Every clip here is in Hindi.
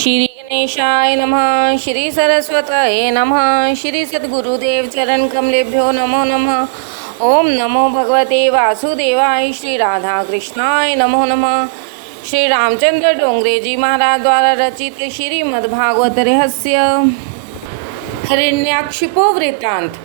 श्री गणेशाय नमः। श्री सरस्वतये नमः। श्री सद्गुरुदेव चरण कमलेभ्यो नमो नमः। ओम नमो भगवते वासुदेवाय। श्री राधा कृष्णाय नमो नमः। श्री रामचंद्र डोंगरे जी महाराज द्वारा रचित श्रीमद्भागवत रहस्य हिरण्यकशिपु वृत्तांत।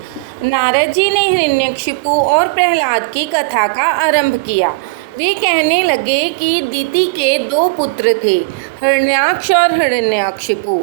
नारद जी ने हिरण्यकशिपु और प्रहलाद की कथा का आरंभ किया। वे कहने लगे कि दिति के दो पुत्र थे, हिरण्याक्ष और हिरण्यकशिपु।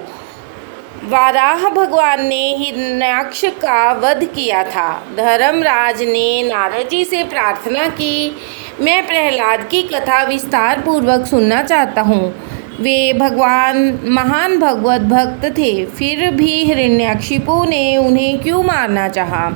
वाराह भगवान ने हिरण्याक्ष का वध किया था। धर्मराज ने नारद जी से प्रार्थना की, मैं प्रहलाद की कथा विस्तार पूर्वक सुनना चाहता हूँ। वे भगवान महान भगवत भक्त थे, फिर भी हिरण्यकशिपु ने उन्हें क्यों मारना चाहा?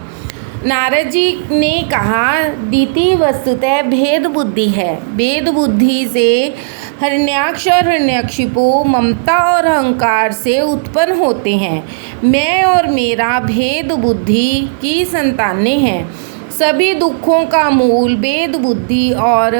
नारद जी ने कहा, दिति वस्तुतः भेद बुद्धि है। भेद बुद्धि से हिरण्याक्ष और हिरण्यकशिपु ममता और अहंकार से उत्पन्न होते हैं। मैं और मेरा भेद बुद्धि की संतानें हैं। सभी दुखों का मूल भेद बुद्धि और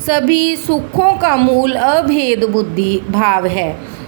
सभी सुखों का मूल अभेद बुद्धि भाव है।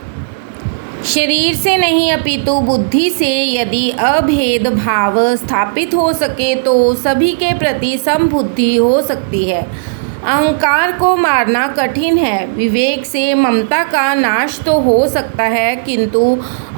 शरीर से नहीं अपितु बुद्धि से यदि अभेद भाव स्थापित हो सके तो सभी के प्रति समबुद्धि हो सकती है। अहंकार को मारना कठिन है। विवेक से ममता का नाश तो हो सकता है, किंतु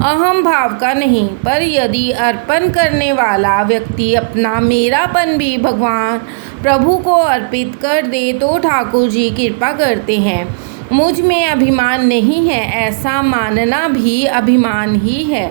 अहम भाव का नहीं। पर यदि अर्पण करने वाला व्यक्ति अपना मेरापन भी भगवान प्रभु को अर्पित कर दे तो ठाकुर जी कृपा करते हैं। मुझ में अभिमान नहीं है, ऐसा मानना भी अभिमान ही है।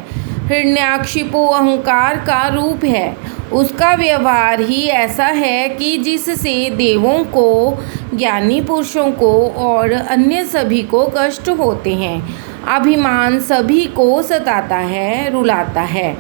हिरण्याकशिपु अहंकार का रूप है। उसका व्यवहार ही ऐसा है कि जिससे देवों को, ज्ञानी पुरुषों को और अन्य सभी को कष्ट होते हैं। अभिमान सभी को सताता है, रुलाता है।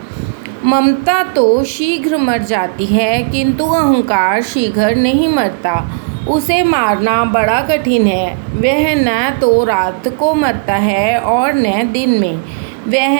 ममता तो शीघ्र मर जाती है, किंतु अहंकार शीघ्र नहीं मरता। उसे मारना बड़ा कठिन है। वह न तो रात को मरता है और न दिन में। वह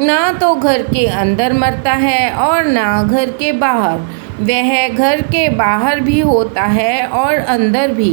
न तो घर के अंदर मरता है और न घर के बाहर। वह घर के बाहर भी होता है और अंदर भी।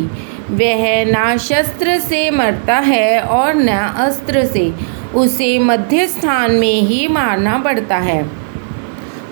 वह न शस्त्र से मरता है और न अस्त्र से। उसे मध्य स्थान में ही मारना पड़ता है।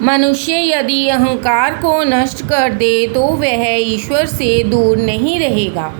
मनुष्य यदि अहंकार को नष्ट कर दे तो वह ईश्वर से दूर नहीं रहेगा।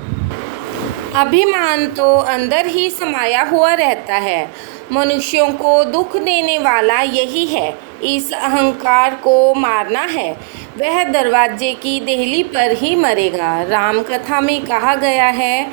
अभिमान तो अंदर ही समाया हुआ रहता है। मनुष्यों को दुख देने वाला यही है। इस अहंकार को मारना है। वह दरवाजे की देहली पर ही मरेगा। राम कथा में कहा गया है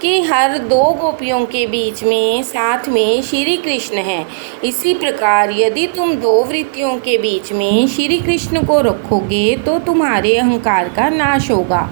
कि हर दो गोपियों के बीच में साथ में श्री कृष्ण हैं। इसी प्रकार यदि तुम दो वृत्तियों के बीच में श्री कृष्ण को रखोगे तो तुम्हारे अहंकार का नाश होगा।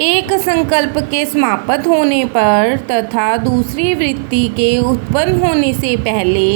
एक संकल्प के समाप्त होने पर तथा दूसरी वृत्ति के उत्पन्न होने से पहले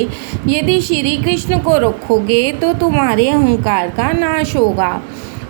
यदि श्री कृष्ण को रखोगे तो तुम्हारे अहंकार का नाश होगा।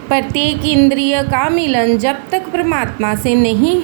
प्रत्येक इंद्रिय का मिलन जब तक परमात्मा से नहीं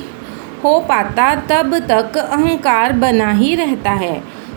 हो पाता तब तक अहंकार बना ही रहता है।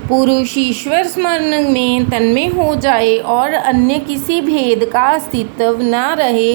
पुरुष ईश्वर स्मरण में तन्मय हो जाए और अन्य किसी भेद का अस्तित्व न रहे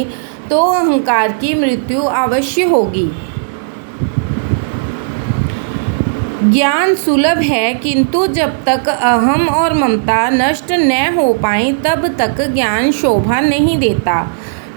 तो अहंकार की मृत्यु अवश्य होगी। ज्ञान सुलभ है, किंतु जब तक अहम और ममता नष्ट न हो पाए तब तक ज्ञान शोभा नहीं देता।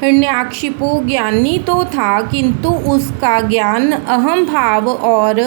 हिरण्याकशिपु ज्ञानी तो था, किंतु उसका ज्ञान अहम भाव और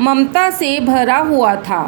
ममता से भरा हुआ था।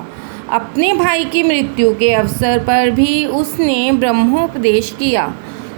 अपने भाई की मृत्यु के अवसर पर भी उसने ब्रह्मोपदेश किया।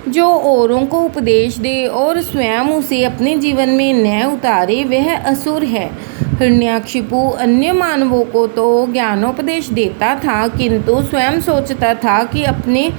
जो औरों को उपदेश दे और स्वयं उसे अपने जीवन में न उतारे वह असुर है। हिरण्याकशिपु अन्य मानवों को तो ज्ञानोपदेश देता था, किंतु स्वयं सोचता था कि अपने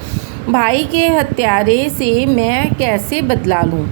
भाई के हत्यारे से मैं कैसे बदला लूँ।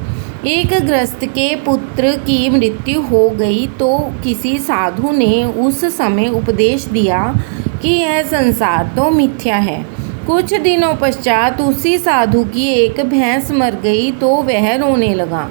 एक गृहस्थ के पुत्र की मृत्यु हो गई तो किसी साधु ने उस समय उपदेश दिया कि यह संसार तो मिथ्या है। कुछ दिनों पश्चात उसी साधु की एक भैंस मर गई तो वह रोने लगा।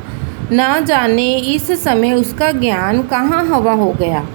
न जाने इस समय उसका ज्ञान कहाँ हवा हो गया।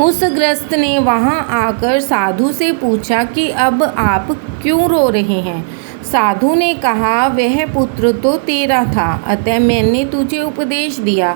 उस गृहस्थ ने वहां आकर साधु से पूछा कि अब आप क्यों रो रहे हैं। साधु ने कहा, वह पुत्र तो तेरा था, अतः मैंने तुझे उपदेश दिया,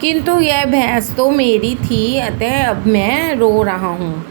किंतु यह भैंस तो मेरी थी, अतः अब मैं रो रहा हूँ।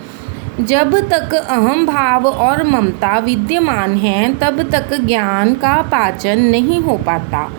जब तक अहम भाव और ममता विद्यमान हैं तब तक ज्ञान का पाचन नहीं हो पाता।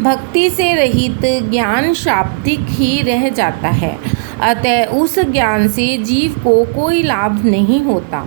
भक्ति से रहित ज्ञान शाब्दिक ही रह जाता है, अतः उस ज्ञान से जीव को कोई लाभ नहीं होता।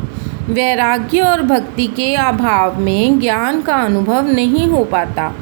वैराग्य और भक्ति के अभाव में ज्ञान का अनुभव नहीं हो पाता।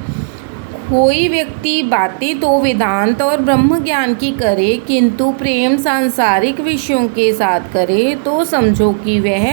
कोई व्यक्ति बातें तो वेदांत और ब्रह्म ज्ञान की करे, किंतु प्रेम सांसारिक विषयों के साथ करे तो समझो कि वह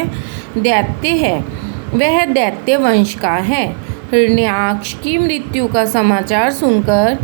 दैत्य है, वह दैत्य वंश का है। हिरण्याक्ष की मृत्यु का समाचार सुनकर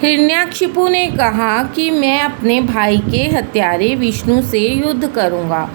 हिरण्याक्षिपु ने कहा कि मैं अपने भाई के हत्यारे विष्णु से युद्ध करूंगा।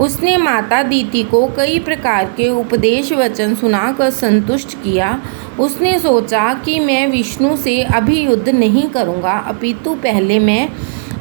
उसने माता दीति को कई प्रकार के उपदेश वचन सुनाकर संतुष्ट किया। उसने सोचा कि मैं विष्णु से अभी युद्ध नहीं करूंगा, अपितु पहले मैं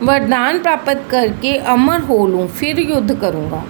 वरदान प्राप्त करके अमर हो लूं, फिर युद्ध करूंगा।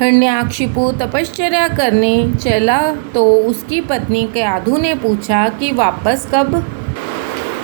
हिरण्याक्षिपु तपश्चर्या करने चला तो उसकी पत्नी क्याधु ने पूछा कि वापस कब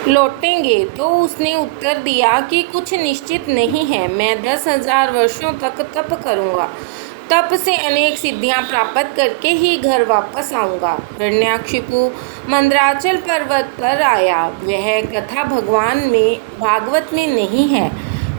लौटेंगे, तो उसने उत्तर दिया कि कुछ निश्चित नहीं है, मैं 10,000 वर्षों तक तप करूंगा, तप से अनेक सिद्धियां प्राप्त करके ही घर वापस आऊंगा। हिरण्याक्षिपु मंदराचल पर्वत पर आया। वह कथा भागवत में नहीं है,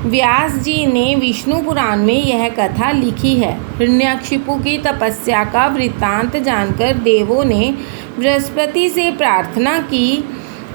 व्यास जी ने विष्णु पुराण में यह कथा लिखी है। हिरण्याक्षिपु की तपस्या का वृत्तांत जानकर देवों ने बृहस्पति से प्रार्थना की,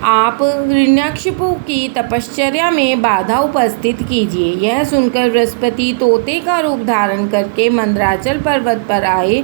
आप हिरण्याक्षिपु की तपश्चर्या में बाधा उपस्थित कीजिए। यह सुनकर बृहस्पति तोते का रूप धारण करके मंदराचल पर्वत पर आए,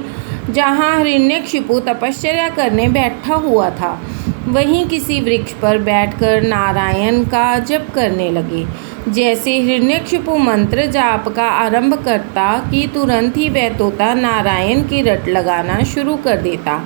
जहाँ हिरण्याक्षिपु तपश्चर्या करने बैठा हुआ था। वहीं किसी वृक्ष पर बैठकर नारायण का जप करने लगे। जैसे हिरण्याक्षिपु मंत्र जाप का आरंभ करता कि तुरंत ही वह तोता नारायण की रट लगाना शुरू कर देता।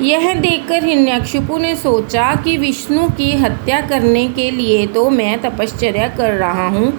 यह देखकर हिरण्याक्षिपु ने सोचा कि विष्णु की हत्या करने के लिए तो मैं तपश्चर्या कर रहा हूँ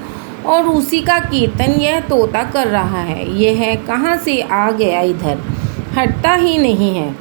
और उसी का कीर्तन यह तोता कर रहा है। यह कहाँ से आ गया, इधर हटता ही नहीं है।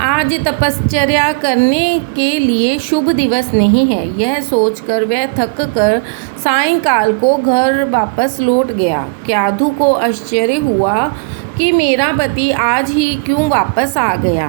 आज तपश्चर्या करने के लिए शुभ दिवस नहीं है। यह सोचकर वह थक कर सायंकाल को घर वापस लौट गया। क्याधु को आश्चर्य हुआ कि मेरा पति आज ही क्यों वापस आ गया,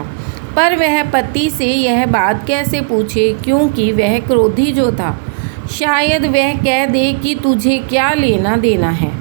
पर वह पति से यह बात कैसे पूछे, क्योंकि वह क्रोधी जो था। शायद वह कह दे कि तुझे क्या लेना देना है।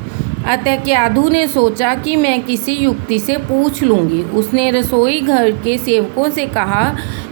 अतः क्याधु ने सोचा कि मैं किसी युक्ति से पूछ लूँगी। उसने रसोई घर के सेवकों से कहा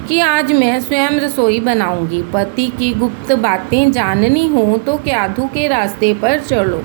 कि आज मैं स्वयं रसोई बनाऊंगी। पति की गुप्त बातें जाननी हो तो क्याधु के रास्ते पर चलो।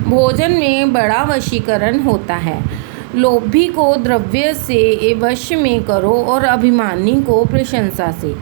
भोजन में बड़ा वशीकरण होता है। लोभी को द्रव्य से वश में करो और अभिमानी को प्रशंसा से।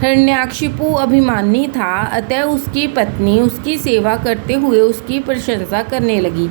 हिरण्याक्षिपु अभिमानी था, अतः उसकी पत्नी उसकी सेवा करते हुए उसकी प्रशंसा करने लगी।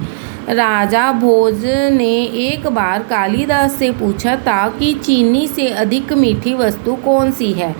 राजा भोज ने एक बार कालिदास से पूछा था कि चीनी से अधिक मीठी वस्तु कौन सी है।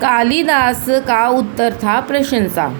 कालिदास का उत्तर था प्रशंसा।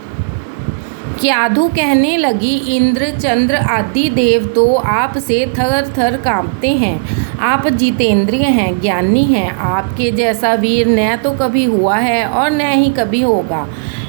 क्याधु कहने लगी, इंद्र चंद्र आदि देव तो आपसे थर थर कांपते हैं। आप जितेंद्रिय हैं, ज्ञानी हैं। आपके जैसा वीर न तो कभी हुआ है और न ही कभी होगा।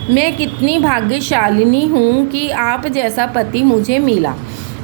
मैं कितनी भाग्यशालिनी हूँ कि आप जैसा पति मुझे मिला।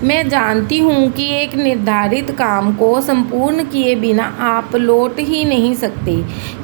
मैं जानती हूँ कि एक निर्धारित काम को संपूर्ण किए बिना आप लौट ही नहीं सकते।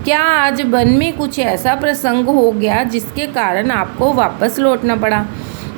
क्या आज वन में कुछ ऐसा प्रसंग हो गया जिसके कारण आपको वापस लौटना पड़ा?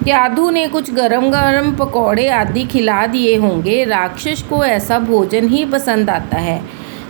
क्याधु ने कुछ गरम गरम पकौड़े आदि खिला दिए होंगे। राक्षस को ऐसा भोजन ही पसंद आता है।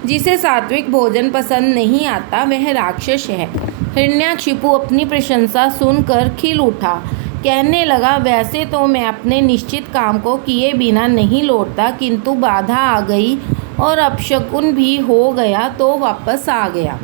जिसे सात्विक भोजन पसंद नहीं आता वह राक्षस है। हिरण्याक्षिपु अपनी प्रशंसा सुनकर खिल उठा। कहने लगा, वैसे तो मैं अपने निश्चित काम को किए बिना नहीं लौटता, किंतु बाधा आ गई और अपशकुन भी हो गया तो वापस आ गया।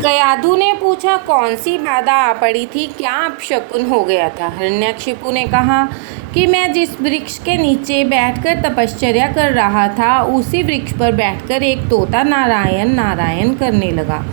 क्याधु ने पूछा, कौन सी बाधा आ पड़ी थी, क्या अपशकुन हो गया था? हिरण्याक्षिपु ने कहा कि मैं जिस वृक्ष के नीचे बैठकर तपश्चर्या कर रहा था, उसी वृक्ष पर बैठकर एक तोता नारायण नारायण करने लगा।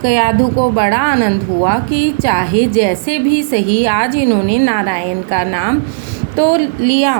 क्याधु को बड़ा आनंद हुआ कि चाहे जैसे भी सही, आज इन्होंने नारायण का नाम तो लिया।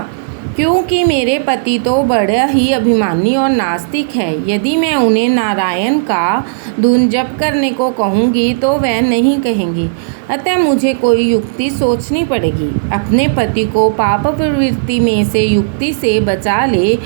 क्योंकि मेरे पति तो बड़ा ही अभिमानी और नास्तिक है। यदि मैं उन्हें नारायण का धुन जप करने को कहूँगी तो वह नहीं कहेंगी। अतः मुझे कोई युक्ति सोचनी पड़ेगी। अपने पति को पाप प्रवृत्ति में से युक्ति से बचा ले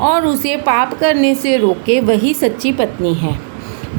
और उसे पाप करने से रोके, वही सच्ची पत्नी है।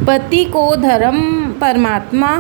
पति को धर्म परमात्मा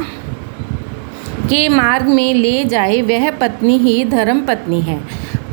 के मार्ग में ले जाए, वह पत्नी ही धर्म पत्नी है।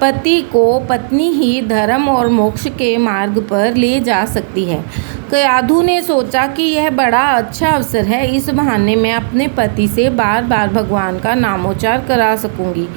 पति को पत्नी ही धर्म और मोक्ष के मार्ग पर ले जा सकती है। कयाधु ने सोचा कि यह बड़ा अच्छा अवसर है। इस बहाने मैं अपने पति से बार बार भगवान का नामोच्चार करा सकूंगी।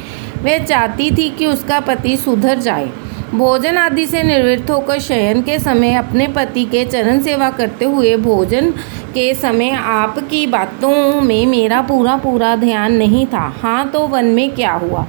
वह चाहती थी कि उसका पति सुधर जाए। भोजन आदि से निवृत्त होकर शयन के समय अपने पति के चरण सेवा करते हुए भोजन के समय आपकी बातों में मेरा पूरा ध्यान नहीं था। हाँ, तो वन में क्या हुआ?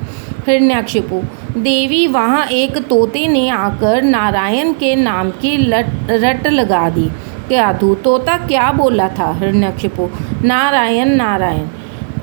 हिरण्याक्षिपु देवी, वहाँ एक तोते ने आकर नारायण के नाम की रट लगा दी। कयाधु, तोता क्या बोला था? हिरण्याक्षिपु, नारायण नारायण।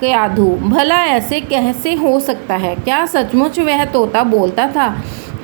कयाधु, भला ऐसे कैसे हो सकता है? क्या सचमुच वह तोता बोलता था?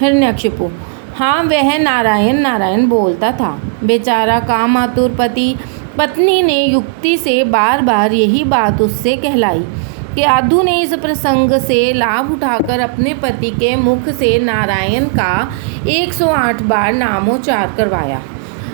हिरण्याक्षिपु, हाँ, वह नारायण नारायण बोलता था। बेचारा कामातुर पति। पत्नी ने युक्ति से बार बार यही बात उससे कहलाई। कयाधु ने इस प्रसंग से लाभ उठाकर अपने पति के मुख से नारायण का 108 बार नामोच्चार करवाया।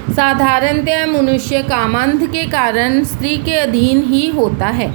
साधारणतः मनुष्य कामांध के कारण स्त्री के अधीन ही होता है।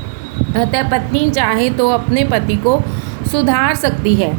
अतः पत्नी चाहे तो अपने पति को सुधार सकती है।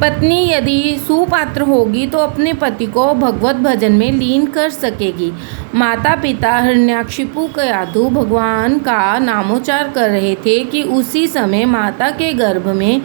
पत्नी यदि सुपात्र होगी तो अपने पति को भगवत भजन में लीन कर सकेगी। माता पिता हिरण्याक्षिपु कयाधु भगवान का नामोच्चार कर रहे थे कि उसी समय माता के गर्भ में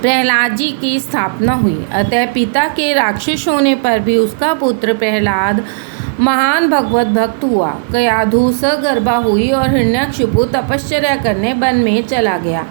प्रहलाद जी की स्थापना हुई। अतः पिता के राक्षस होने पर भी उसका पुत्र प्रहलाद महान भगवत भक्त हुआ। कयाधु सगर्भा हुई और हिरण्याक्षिपु तपश्चर्या करने वन में चला गया।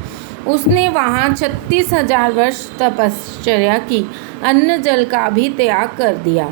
उसने वहाँ 36,000 वर्ष तपश्चर्या की। अन्न जल का भी त्याग कर दिया।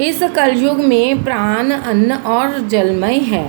इस कलयुग में प्राण अन्न और जलमय है,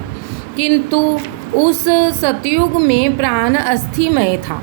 किंतु उस सतयुग में प्राण अस्थिमय था।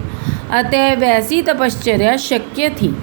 अतः वैसी तपश्चर्या शक्य थी।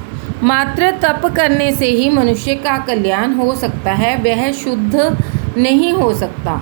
मात्र तप करने से ही मनुष्य का कल्याण हो सकता है, वह शुद्ध नहीं हो सकता।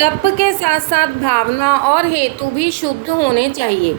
तप के साथ साथ भावना और हेतु भी शुद्ध होने चाहिए।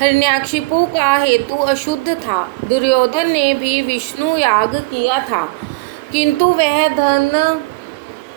हिरण्याक्षिपु का हेतु अशुद्ध था। दुर्योधन ने भी विष्णु याग किया था, किंतु वह धन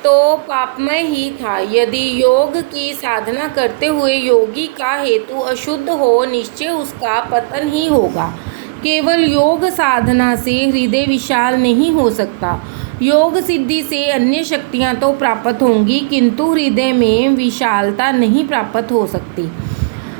तो पापमय ही था। यदि योग की साधना करते हुए योगी का हेतु अशुद्ध हो, निश्चय उसका पतन ही होगा। केवल योग साधना से हृदय विशाल नहीं हो सकता। योग सिद्धि से अन्य शक्तियाँ तो प्राप्त होंगी, किंतु हृदय में विशालता नहीं प्राप्त हो सकती।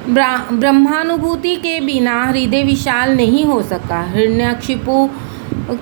ब्रह्मानुभूति के बिना हृदय विशाल नहीं हो सका। हिरण्याक्षिपु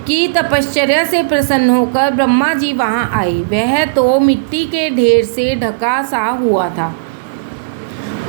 की तपश्चर्या से प्रसन्न होकर ब्रह्मा जी वहाँ आए। वह तो मिट्टी के ढेर से ढका सा हुआ था।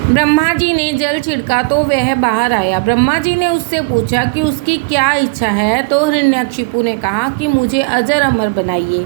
ब्रह्मा जी ने जल छिड़का तो वह बाहर आया। ब्रह्मा जी ने उससे पूछा कि उसकी क्या इच्छा है, तो हिरण्याक्षिपु ने कहा कि मुझे अजर अमर बनाइए।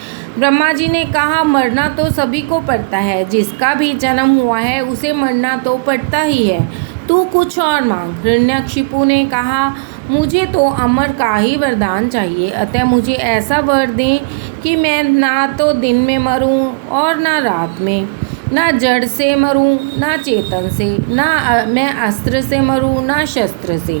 ब्रह्मा जी ने कहा, मरना तो सभी को पड़ता है, जिसका भी जन्म हुआ है उसे मरना तो पड़ता ही है, तू कुछ और मांग। हिरण्याक्षिपु ने कहा, मुझे तो अमर का ही वरदान चाहिए। अतः मुझे ऐसा वर दें कि मैं ना तो दिन में मरूं और ना रात में, ना जड़ से मरूं ना चेतन से, ना मैं अस्त्र से मरूं ना शस्त्र से।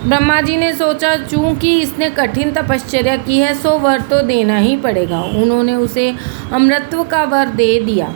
ब्रह्मा जी ने सोचा, चूंकि इसने कठिन तपश्चर्या की है, सो वर तो देना ही पड़ेगा। उन्होंने उसे अमृतत्व का वर दे दिया।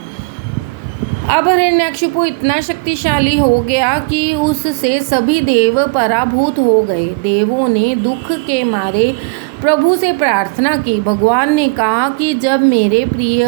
अब हिरण्याक्षिपु इतना शक्तिशाली हो गया कि उससे सभी देव पराभूत हो गए। देवों ने दुख के मारे प्रभु से प्रार्थना की। भगवान ने कहा कि जब मेरे प्रिय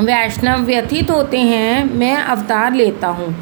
वैष्णव व्यथित होते हैं, मैं अवतार लेता हूँ।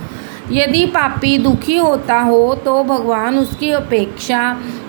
यदि पापी दुखी होता हो तो भगवान उसकी अपेक्षा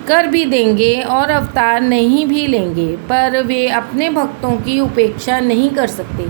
कर भी देंगे और अवतार नहीं भी लेंगे, पर वे अपने भक्तों की उपेक्षा नहीं कर सकते।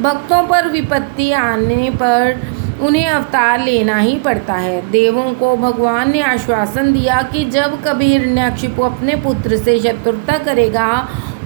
भक्तों पर विपत्ति आने पर उन्हें अवतार लेना ही पड़ता है। देवों को भगवान ने आश्वासन दिया कि जब कभी हिरण्याक्षिपु अपने पुत्र से शत्रुता करेगा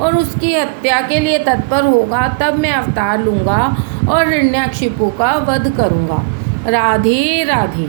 और उसकी हत्या के लिए तत्पर होगा, तब मैं अवतार लूँगा और हिरण्याक्षिपु का वध करूँगा। राधे राधे।